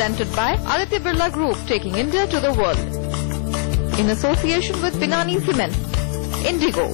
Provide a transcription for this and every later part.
Presented by Aditya Birla Group, taking India to the world. In association with Binani Cement, Indigo,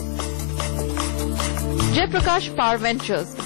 Jaiprakash Power Ventures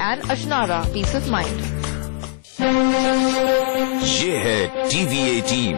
and Ashnara Peace of Mind. ये है TV 18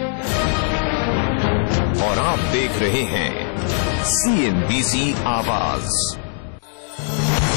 और आप देख रहे हैं CNBC आवाज.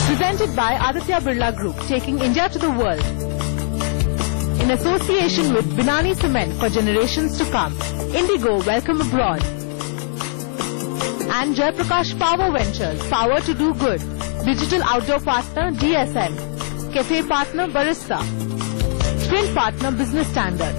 Presented by Aditya Birla Group, taking India to the world. In association with Binani Cement for generations to come, Indigo, welcome abroad. And Jaiprakash Power Ventures, power to do good. Digital outdoor partner DSN, cafe partner Barista, print partner Business Standard,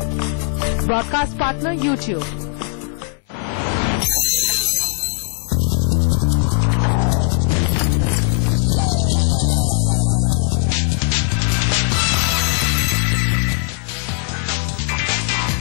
broadcast partner YouTube.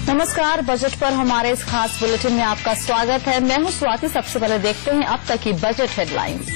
नमस्कार, budget पर हमारे इस खास bulletin में आपका स्वागत है. मैं हूं स्वाति. सबसे पहले देखते हैं अब तक की बजट हेडलाइंस.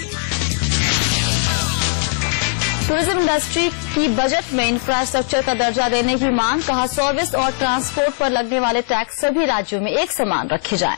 टूरिज्म इंडस्ट्री की बजट में इंफ्रास्ट्रक्चर का दर्जा देने की मांग. कहा, सर्विस और ट्रांसपोर्ट पर लगने वाले टैक्स सभी राज्यों में एक समान रखे जाएं.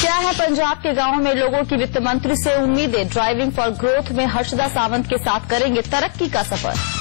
क्या है पंजाब के गांवों में लोगों की वित्त मंत्री से उम्मीदें. ड्राइविंग फॉर ग्रोथ में हर्षदा सावंत के साथ करेंगे तरक्की का सफर.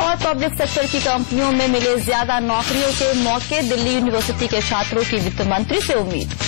और पब्लिक सेक्टर की कंपनियों में मिले ज्यादा नौकरियों के मौके. दिल्ली यूनिवर्सिटी के छात्रों की वित्त मंत्री से उम्मीद.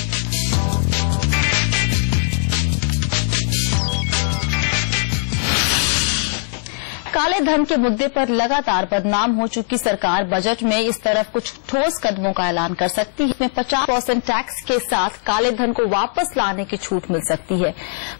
काले धन के मुद्दे पर लगातार बदनाम हो चुकी सरकार बजट में इस तरफ कुछ ठोस कदमों का ऐलान कर सकती है. इसमें 50% टैक्स के साथ काले धन को वापस लाने की छूट मिल सकती है.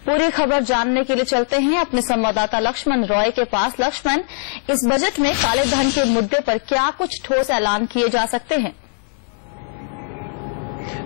पूरी खबर जानने के लिए चलते हैं अपने संवाददाता लक्ष्मण रॉय के पास. लक्ष्मण, इस बजट में काले धन के मुद्दे पर क्या कुछ ठोस ऐलान किए जा सकते हैं?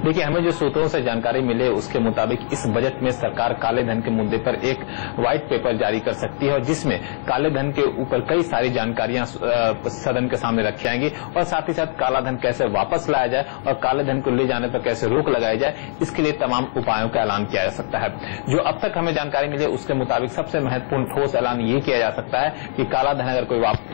देखिए, हमें जो सूत्रों से जानकारी मिले उसके मुताबिक इस बजट में सरकार काले धन के मुद्दे पर एक व्हाइट पेपर जारी कर सकती है और जिसमें काले धन के ऊपर कई सारी जानकारियां सदन के सामने रखी जाएंगी और साथ ही साथ काला धन कैसे वापस लाया जाए और काले धन को ले जाने पर कैसे रोक लगाई जाए, इसके लिए तमाम उपायों का ऐलान किया जा सकता है. जो अब तक हमें जानकारी मिली उसके मुताबिक सबसे महत्वपूर्ण ठोस ऐलान ये किया जा सकता है कि काला धन अगर कोई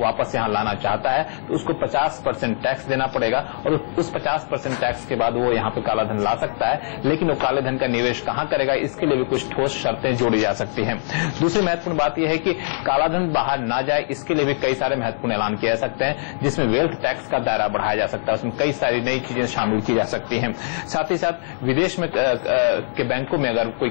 वापस यहां लाना चाहता है तो उसको 50% टैक्स देना पड़ेगा और उस 50% टैक्स के बाद वो यहाँ पे काला धन ला सकता है. लेकिन वो काले धन का निवेश कहां करेगा, इसके लिए भी कुछ ठोस शर्तें जोड़ी जा सकती हैं. दूसरी महत्वपूर्ण बात यह है कि काला धन बाहर ना जाए, इसके लिए भी कई सारे महत्वपूर्ण ऐलान किए जा सकते हैं, जिसमें वेल्थ टैक्स का दायरा बढ़ाया जा सकता है. उसमें कई सारी नई चीजें शामिल की जा सकती हैं. साथ ही साथ विदेश में के बैंकों में अगर कोई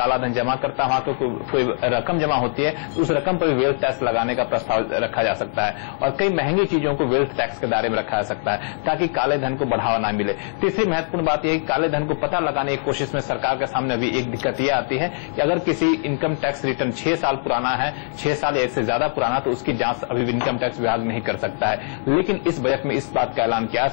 काला धन जमा करता है, वहां तो कोई रकम जमा होती है तो उस रकम पर भी वेल्थ टैक्स लगाने का प्रस्ताव रखा जा सकता है और कई महंगी चीजों को वेल्थ टैक्स के दायरे में रखा जा सकता है ताकि काले धन को बढ़ावा न मिले. तीसरी महत्वपूर्ण बात यह है कि काले धन को पता लगाने की कोशिश में सरकार के सामने अभी एक दिक्कत यह आती है कि अगर किसी इनकम टैक्स रिटर्न 6 साल पुराना है, 6 साल या इससे ज्यादा पुराना, तो उसकी जांच अभी इनकम टैक्स विभाग नहीं कर सकता है. लेकिन इस बजट में इस बात का ऐलान किया जा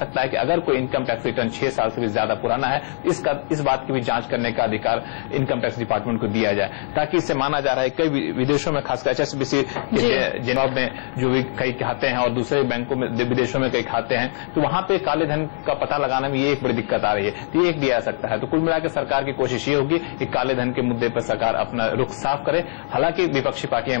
सकता है कि अगर कोई इनकम टैक्स रिटर्न 6 साल से भी ज्यादा पुराना है, इस बात की भी जांच करने का अधिकार इनकम टैक्स डिपार्टमेंट को दिया जाए ताकि इससे माना जा रहा है कई विदेशों में खासकर HSBC जेनेवा में जो भी कई खाते हैं और दूसरे बैंकों में विदेशों में कई खाते हैं, तो वहां पे काले धन का पता लगाने में ये एक बड़ी दिक्कत आ रही है. तो ये एक दिया जा सकता है. तो कुल मिलाकर सरकार की कोशिश ये होगी कि काले धन के मुद्दे पर सरकार अपना रुख साफ करे. हालांकि विपक्षी पार्टियां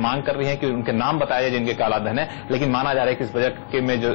मांग कर रही हैं कि उनके नाम बताया जाए जिनके काला धन है, लेकिन माना जा रहा है कि इस बजट के में जो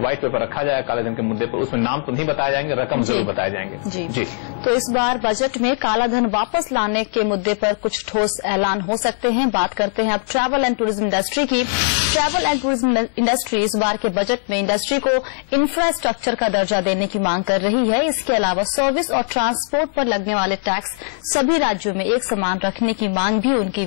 व्हाइट पेपर रखा जाए काले धन के मुद्दे पर, उसमें नाम तो नहीं बताए जाएंगे, रकम जरूर बताए जाएंगे. जी. तो इस बार बजट में काला धन वापस लाने के मुद्दे पर कुछ ठोस ऐलान हो सकते हैं. बात करते हैं अब ट्रैवल एंड टूरिज्म इंडस्ट्री की. ट्रैवल एंड टूरिज्म इंडस्ट्री इस बार के बजट में इंडस्ट्री को इंफ्रास्ट्रक्चर का दर्जा देने की मांग कर रही है. इसके अलावा सर्विस और ट्रांसपोर्ट पर लगने वाले टैक्स सभी राज्यों में एक समान रखने की मांग भी उनकी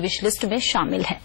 विश लिस्ट में शामिल है.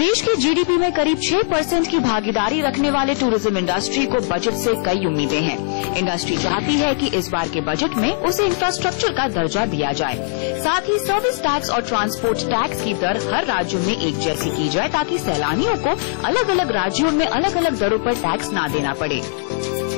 देश की जीडीपी में करीब 6% की भागीदारी रखने वाले टूरिज्म इंडस्ट्री को बजट से कई उम्मीदें हैं. इंडस्ट्री चाहती है कि इस बार के बजट में उसे इंफ्रास्ट्रक्चर का दर्जा दिया जाए. साथ ही सर्विस टैक्स और ट्रांसपोर्ट टैक्स की दर हर राज्यों में एक जैसी की जाए ताकि सैलानियों को अलग अलग राज्यों में अलग अलग दरों पर टैक्स न देना पड़े.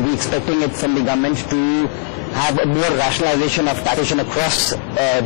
We expecting it from the government to have a more rationalization of taxation across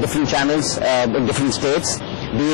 different channels in different states, be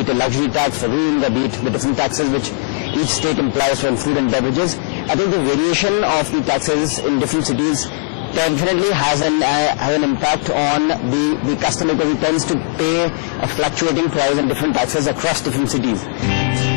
it a luxury tax for room, be it the different taxes which each state implies for food and beverages. I think the variation of the taxes in different cities definitely has an impact on the customer, because he tends to pay a fluctuating price and different taxes across different cities.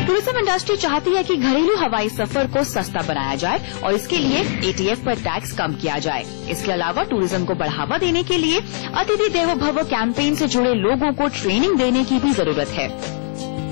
Tourism industry चाहती है कि घरेलू हवाई सफर को सस्ता बनाया जाए और इसके लिए ATF पर टैक्स कम किया जाए। इसके अलावा टूरिज्म को बढ़ावा देने के लिए अतिथि देवो भव कैंपेन से जुड़े लोगों को ट्रेनिंग देने की भी जरूरत है।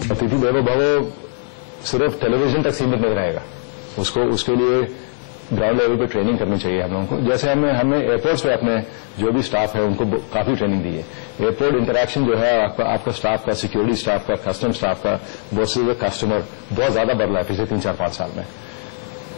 अतिथि देवो भव सिर्फ टेलीविजन तक सीमित नहीं रहेगा, उसके लिए ग्राउंड लेवल पे ट्रेनिंग करनी चाहिए हम लोगों को। जैसे हमने एयरपोर्ट्स पे अपने जो भी स्टाफ है उनको काफी ट्रेनिंग दी है। एयरपोर्ट इंटरेक्शन जो है आपका स्टाफ का, सिक्योरिटी स्टाफ का, कस्टम स्टाफ का वर्सेस कस्टमर बहुत ज्यादा बदला है पिछले 3-4-5 साल में।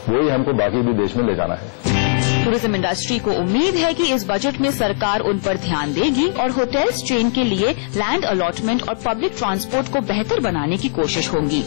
वही हमको बाकी भी देश में ले जाना है। टूरिज्म इंडस्ट्री को उम्मीद है कि इस बजट में सरकार उन पर ध्यान देगी और होटल्स चेन के लिए लैंड अलॉटमेंट और पब्लिक ट्रांसपोर्ट को बेहतर बनाने की कोशिश होगी।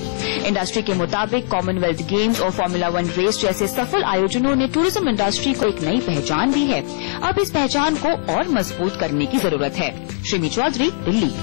इंडस्ट्री के मुताबिक कॉमनवेल्थ गेम्स और फॉर्मूला 1 रेस जैसे सफल आयोजनों ने टूरिज्म इंडस्ट्री को एक नई पहचान दी है। अब इस पहचान को और मजबूत करने की जरूरत है। श्रीमी चौधरी, दिल्ली।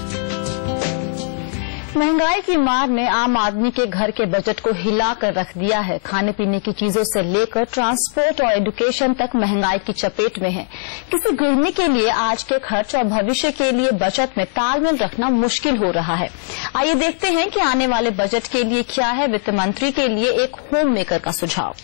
महंगाई की मार ने आम आदमी के घर के बजट को हिला कर रख दिया है। खाने पीने की चीजों से लेकर ट्रांसपोर्ट और एजुकेशन तक महंगाई की चपेट में है। किसी गृहिणी के लिए आज के खर्च और भविष्य के लिए बजट में तालमेल रखना मुश्किल हो रहा है। आइए देखते हैं कि आने वाले बजट के लिए क्या है वित्त मंत्री के लिए एक होम मेकर का सुझाव।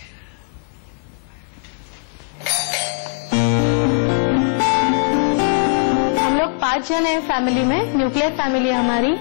हम लोग 5 जन हैं फैमिली में, न्यूक्लियर फैमिली है हमारी।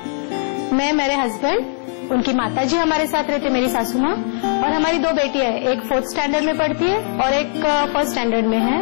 मैं, मेरे हस्बैंड, उनकी माताजी हमारे साथ रहते, मेरी सासू माँ, और हमारी 2 बेटियां हैं। एक 4th स्टैंडर्ड में पढ़ती है और एक 1st स्टैंडर्ड में है।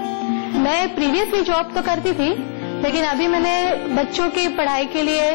मैं प्रीवियसली जॉब तो करती थी, लेकिन अभी मैंने बच्चों की पढ़ाई के लिए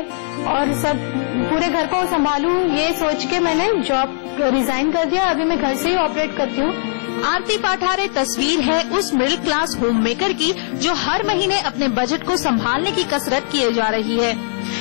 और सब पूरे घर को संभालूं ये सोच के मैंने जॉब रिजाइन कर दिया। अभी मैं घर से ही ऑपरेट करती हूँ। आरती पाठारे तस्वीर है उस मिडिल क्लास होम मेकर की जो हर महीने अपने बजट को संभालने की कसरत किए जा रही है।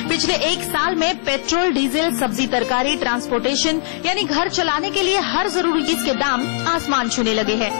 पिछले 1 साल में पेट्रोल, डीजल, सब्जी, तरकारी, ट्रांसपोर्टेशन यानी घर चलाने के लिए हर जरूरी चीज के दाम आसमान छूने लगे हैं।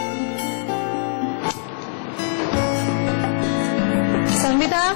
संविदा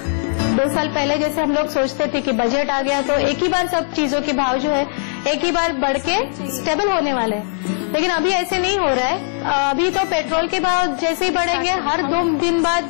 2 साल पहले जैसे हम लोग सोचते थे कि बजट आ गया तो एक ही बार सब चीजों के भाव जो है एक ही बार बढ़ के स्टेबल होने वाले हैं, लेकिन अभी ऐसे नहीं हो रहा है। अभी तो पेट्रोल के भाव जैसे ही बढ़ेंगे हर 2 दिन बाद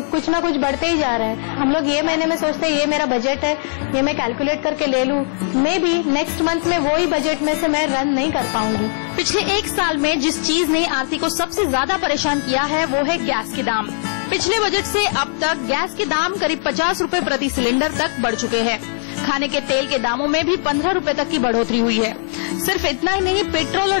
कुछ ना कुछ बढ़ते ही जा रहे हैं। हम लोग ये महीने में सोचते हैं ये मेरा बजट है, ये मैं कैलकुलेट करके ले लूं। मे बी नेक्स्ट मंथ में वही बजट में से मैं रन नहीं कर पाऊंगी। पिछले 1 साल में जिस चीज ने आरती को सबसे ज्यादा परेशान किया है वो है गैस के दाम। पिछले बजट से अब तक गैस के दाम करीब 50 रुपए प्रति सिलेंडर तक बढ़ चुके हैं। खाने के तेल के दामों में भी 15 रुपए तक की बढ़ोतरी हुई है। सिर्फ इतना ही नहीं, पेट्रोल और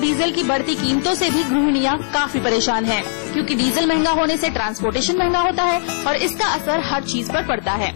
डीजल की बढ़ती कीमतों से भी गृहिणियां काफी परेशान हैं, क्योंकि डीजल महंगा होने से ट्रांसपोर्टेशन महंगा होता है और इसका असर हर चीज पर पड़ता है।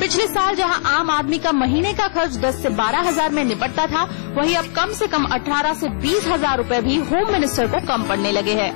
पिछले साल जहां आम आदमी का महीने का खर्च 10 से 12 हजार में निपटता था, वहीं अब कम से कम 18 से 20 हजार रूपए भी होम मिनिस्टर को कम पड़ने लगे हैं।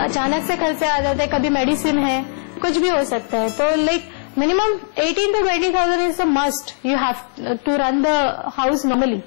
अचानक से खर्चे आ जाते हैं, कभी मेडिसिन है, कुछ भी हो सकता है। तो like minimum 18 to 20,000 is a must. You have to run the house normally.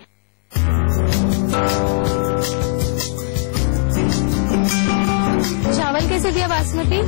चावल कैसे दिया बासमती?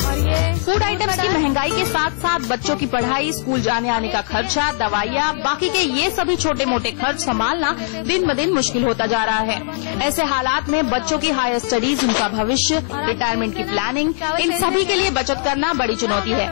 और ये फूड आइटम्स की महंगाई के साथ साथ बच्चों की पढ़ाई, स्कूल जाने आने का खर्चा, दवाइयाँ, बाकी के ये सभी छोटे मोटे खर्च संभालना दिन ब दिन मुश्किल होता जा रहा है। ऐसे हालात में बच्चों की हायर स्टडीज, उनका भविष्य, रिटायरमेंट की प्लानिंग, इन सभी के लिए बचत करना बड़ी चुनौती है।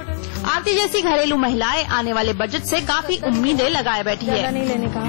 आरती जैसी घरेलू महिलाएं आने वाले बजट से काफी उम्मीदें लगाए बैठी है। नहीं लेने का,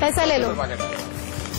पैसा ले लो।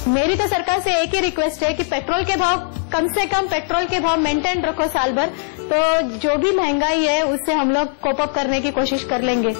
मेरी तो सरकार से एक ही रिक्वेस्ट है कि पेट्रोल के भाव कम से कम पेट्रोल के भाव मेंटेन रखो साल भर, तो जो भी महंगाई है उससे हम लोग कोप अप करने की कोशिश कर लेंगे।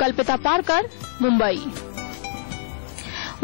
कल्पिता पारकर, मुंबई।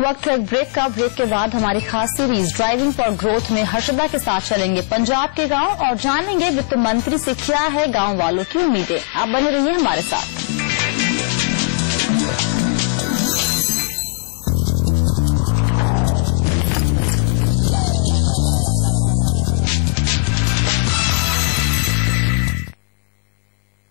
वक्त है ब्रेक का। ब्रेक के बाद हमारी खास सीरीज ड्राइविंग फॉर ग्रोथ में हर्षदा के साथ चलेंगे पंजाब के गांव और जानेंगे वित्त मंत्री से क्या है गांव वालों की उम्मीदें। आप बने रहिए हमारे साथ।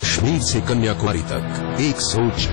कश्मीर से कन्याकुमारी तक एक सोच,